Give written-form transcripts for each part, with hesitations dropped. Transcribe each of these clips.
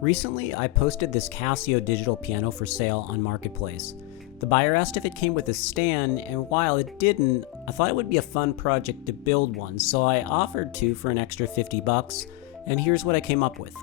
Recently, I posted this Casio digital piano for sale on Marketplace. The buyer asked if it came with a stand, and while it didn't, I thought it would be a fun project to build one, so I offered to for an extra $50, and here's what I came up with.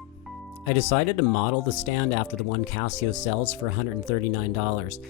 I decided to model the stand after the one Casio sells for $139.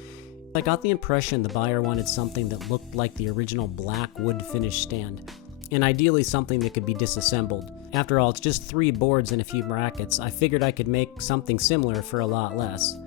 I got the impression the buyer wanted something that looked like the original black wood finish stand, and ideally something that could be disassembled. After all, it's just 3 boards and a few brackets. I figured I could make something similar for a lot less.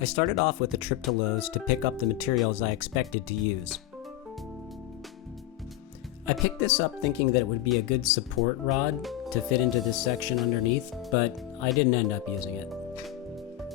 I started off with a trip to Lowe's to pick up the materials I expected to use. I picked this up thinking that it would be a good support rod to fit into this section underneath, but I didn't end up using it.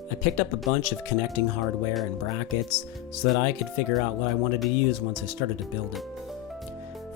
I picked up a bunch of connecting hardware and brackets so that I could figure out what I wanted to use once I started to build it.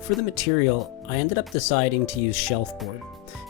For the material, I ended up deciding to use shelf board.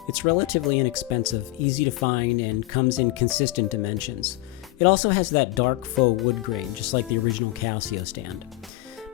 It's relatively inexpensive, easy to find, and comes in consistent dimensions. It also has that dark faux wood grain, just like the original Casio stand.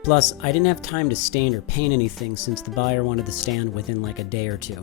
Plus, I didn't have time to stain or paint anything since the buyer wanted the stand within like a day or two.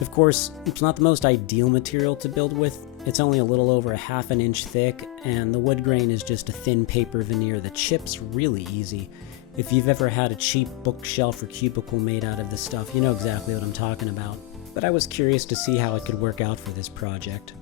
Of course, it's not the most ideal material to build with. It's only a little over a half an inch thick, and the wood grain is just a thin paper veneer that chips really easy. If you've ever had a cheap bookshelf or cubicle made out of this stuff, you know exactly what I'm talking about. But I was curious to see how it could work out for this project.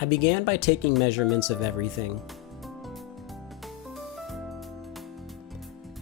I began by taking measurements of everything,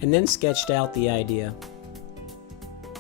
and then sketched out the idea.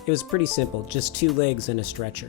It was pretty simple, just 2 legs and a stretcher.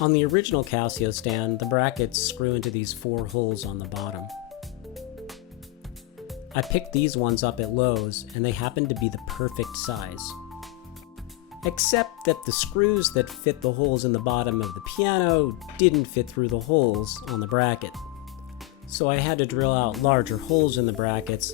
On the original Casio stand, the brackets screw into these 4 holes on the bottom. I picked these ones up at Lowe's, and they happened to be the perfect size. Except that the screws that fit the holes in the bottom of the piano didn't fit through the holes on the bracket. So I had to drill out larger holes in the brackets,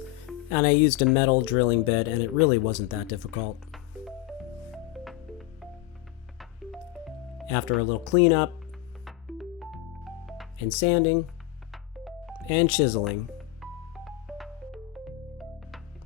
and I used a metal drilling bit, and it really wasn't that difficult. After a little cleanup, and sanding, and chiseling,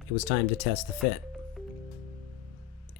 it was time to test the fit.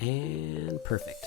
And perfect.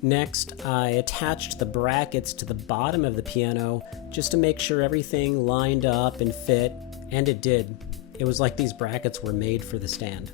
Next, I attached the brackets to the bottom of the piano just to make sure everything lined up and fit, and it did. It was like these brackets were made for the stand.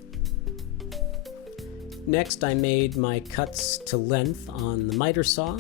Next, I made my cuts to length on the miter saw,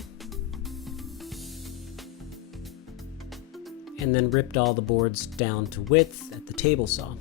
and then ripped all the boards down to width at the table saw.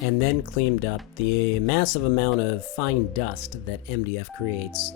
And then cleaned up the massive amount of fine dust that MDF creates.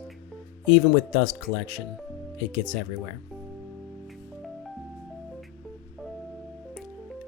Even with dust collection, it gets everywhere.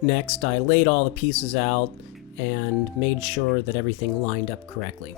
Next, I laid all the pieces out and made sure that everything lined up correctly.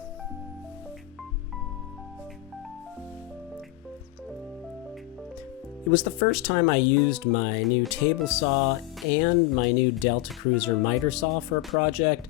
It was the first time I used my new table saw and my new Delta Cruiser miter saw for a project,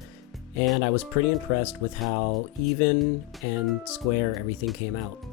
and I was pretty impressed with how even and square everything came out.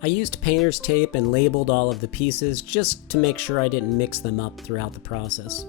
I used painter's tape and labeled all of the pieces just to make sure I didn't mix them up throughout the process.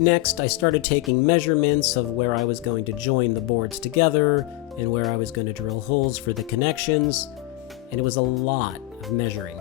Next, I started taking measurements of where I was going to join the boards together and where I was going to drill holes for the connections, and it was a lot of measuring.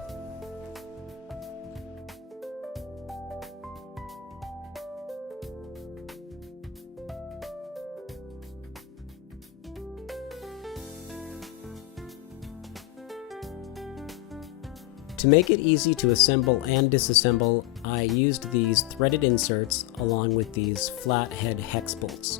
To make it easy to assemble and disassemble, I used these threaded inserts along with these flathead hex bolts.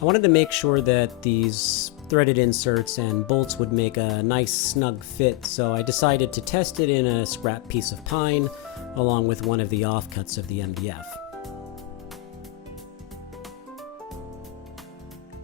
I wanted to make sure that these threaded inserts and bolts would make a nice snug fit, so I decided to test it in a scrap piece of pine along with one of the offcuts of the MDF.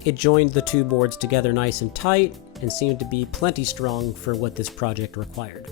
It joined the 2 boards together nice and tight and seemed to be plenty strong for what this project required.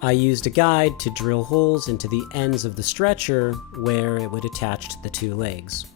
I used a guide to drill holes into the ends of the stretcher where it would attach to the two legs.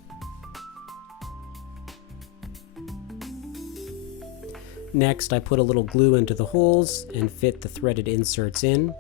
Next, I put a little glue into the holes and fit the threaded inserts in.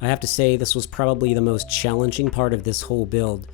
I have to say this was probably the most challenging part of this whole build.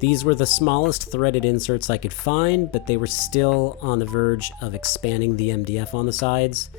These were the smallest threaded inserts I could find, but they were still on the verge of expanding the MDF on the sides.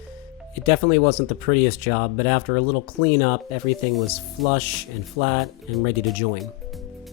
It definitely wasn't the prettiest job, but after a little cleanup, everything was flush and flat and ready to join.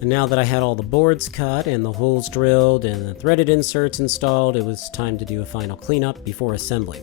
And now that I had all the boards cut and the holes drilled and the threaded inserts installed, it was time to do a final cleanup before assembly.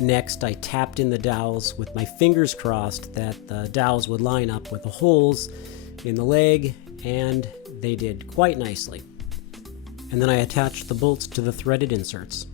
Next, I tapped in the dowels with my fingers crossed that the dowels would line up with the holes in the leg, and they did quite nicely. And then I attached the bolts to the threaded inserts.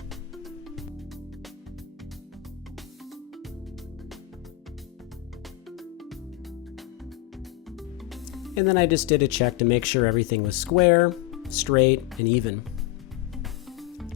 And then I just did a check to make sure everything was square, straight, and even.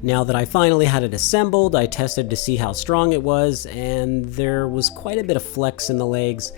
Now that I finally had it assembled, I tested to see how strong it was, and there was quite a bit of flex in the legs,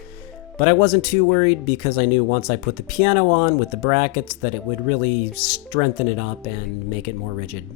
but I wasn't too worried because I knew once I put the piano on with the brackets that it would really strengthen it up and make it more rigid.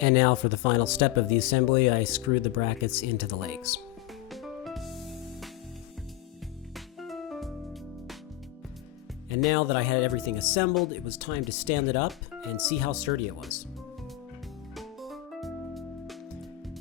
And now for the final step of the assembly, I screwed the brackets into the legs. And now that I had everything assembled, it was time to stand it up and see how sturdy it was.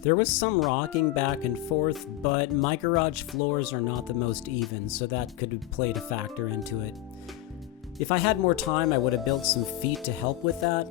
There was some rocking back and forth, but my garage floors are not the most even, so that could have played a factor into it. If I had more time, I would have built some feet to help with that,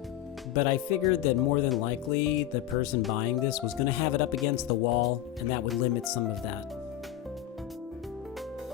but I figured that more than likely the person buying this was going to have it up against the wall, and that would limit some of that.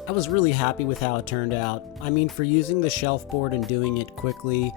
I was really happy with how it turned out. I mean, for using the shelf board and doing it quickly,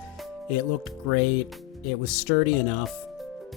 it looked great, it was sturdy enough.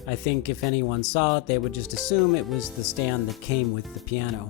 I think if anyone saw it, they would just assume it was the stand that came with the piano.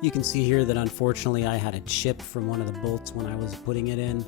You can see here that unfortunately I had a chip from one of the bolts when I was putting it in.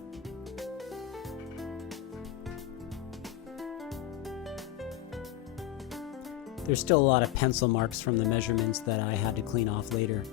There's still a lot of pencil marks from the measurements that I had to clean off later.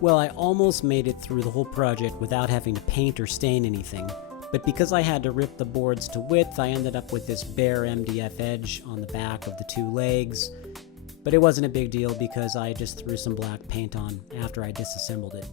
Well, I almost made it through the whole project without having to paint or stain anything, but because I had to rip the boards to width, I ended up with this bare MDF edge on the back of the two legs. But it wasn't a big deal because I just threw some black paint on after I disassembled it.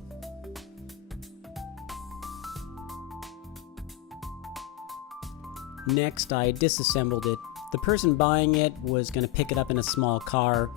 Next, I disassembled it. The person buying it was going to pick it up in a small car,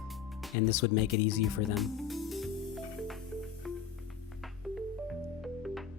and this would make it easier for them.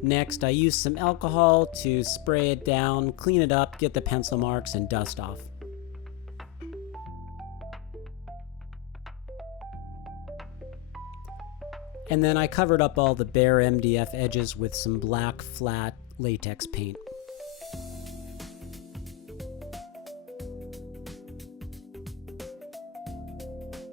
Next, I used some alcohol to spray it down, clean it up, get the pencil marks, and dust off. And then I covered up all the bare MDF edges with some black flat latex paint.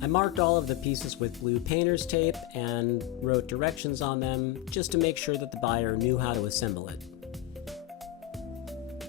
I marked all of the pieces with blue painter's tape and wrote directions on them just to make sure that the buyer knew how to assemble it.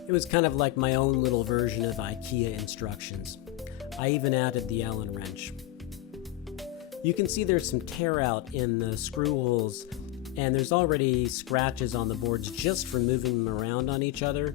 It was kind of like my own little version of IKEA instructions. I even added the Allen wrench. You can see there's some tear out in the screw holes, and there's already scratches on the boards just from moving them around on each other.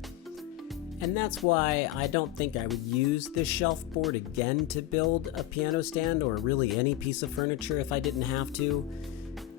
And that's why I don't think I would use this shelf board again to build a piano stand or really any piece of furniture if I didn't have to.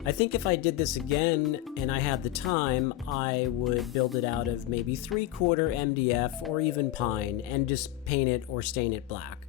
I think if I did this again and I had the time, I would build it out of maybe 3/4 MDF or even pine and just paint it or stain it black.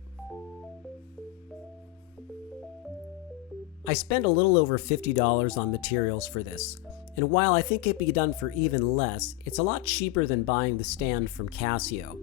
I spent a little over $50 on materials for this, and while I think it could be done for even less, it's a lot cheaper than buying the stand from Casio.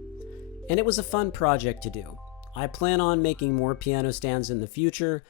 And it was a fun project to do. I plan on making more piano stands in the future.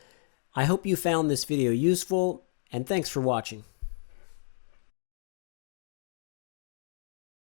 I hope you found this video useful, and thanks for watching.